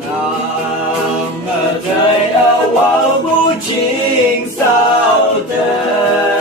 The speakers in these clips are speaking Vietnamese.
nào ngờ trời áo áo bút chính sao thế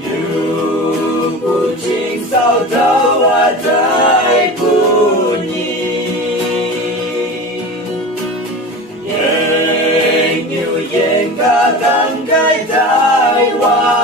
như bút chính sao thấu qua trời bút như yên cả tăng cái thái hoàn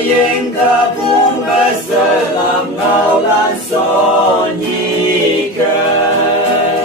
yên cả bung ba sơ làm ngao lan so nhị cây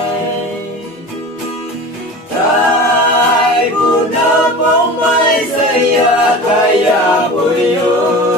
thái bu na bông mai say ya kaya bui ơi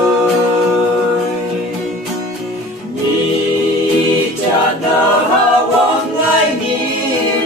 nhị cha na ha wang ai nhị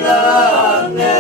la nè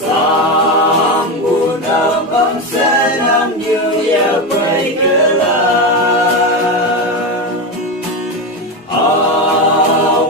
sang bu na bông say nam như ya bay cơ la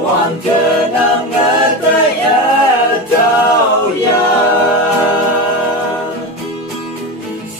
hoàn cơ nam ngã tay ya tao ya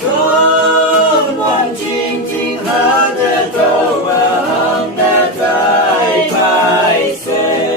xuân hoàn chinh chinh ha để tao và hằng để tay bay xe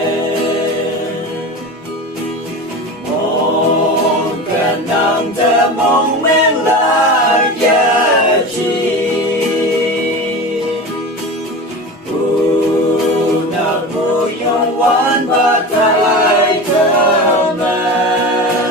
mong cần nam te mong men la ya chi na bu yong wan ba tai thơ man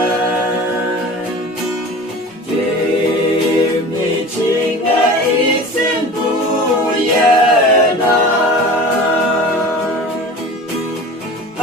tim ni ching ai xin bu ya na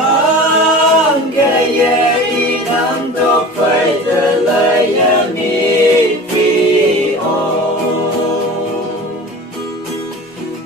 ang ga ye nam do phải the la ya mi pi o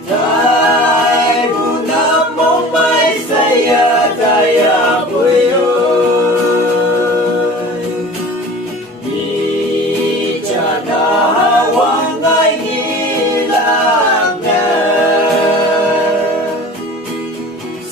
tai bu nam mong mai say ya tai ya bui ơi ni cha na wang ai ni la nè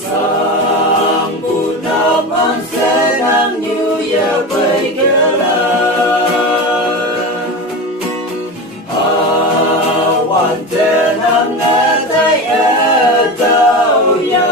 sang bu nam an se nam như ya bay cơ la hoàn thế nam ngã tay ở tao ya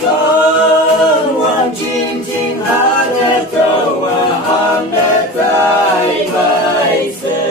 sơn hoàn chinh chinh hát để tao và hàng để tay bay xe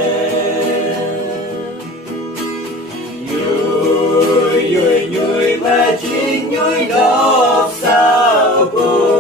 nhui nhui nhui và chinh nhui đọc sao bùi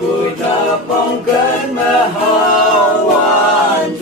bùi ta bóng cơn mà hào hoàn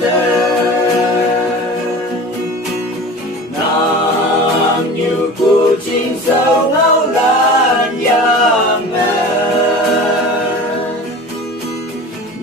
nàng như cụ chính sâu ngao lan yang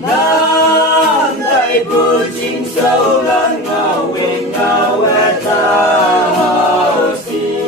nàng đại cụ chính sâu lan ngao nguyện ngao ta hào xin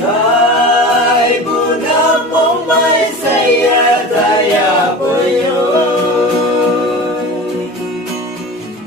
tai bu nam mong mai say ya tai ya bui ơi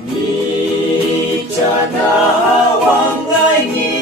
ni cha na wang ai ni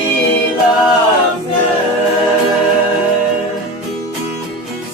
làm nè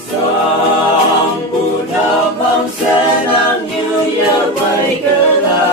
sang bu nam mong sẽ nang như ya bay cơ la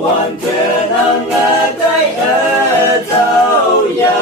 hoàn thế nam ngã tay ở tao ya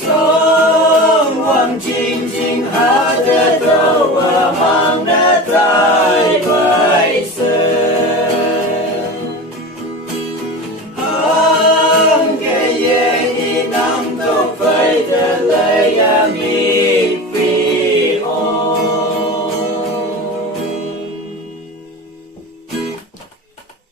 xuân hoàn chinh chinh ha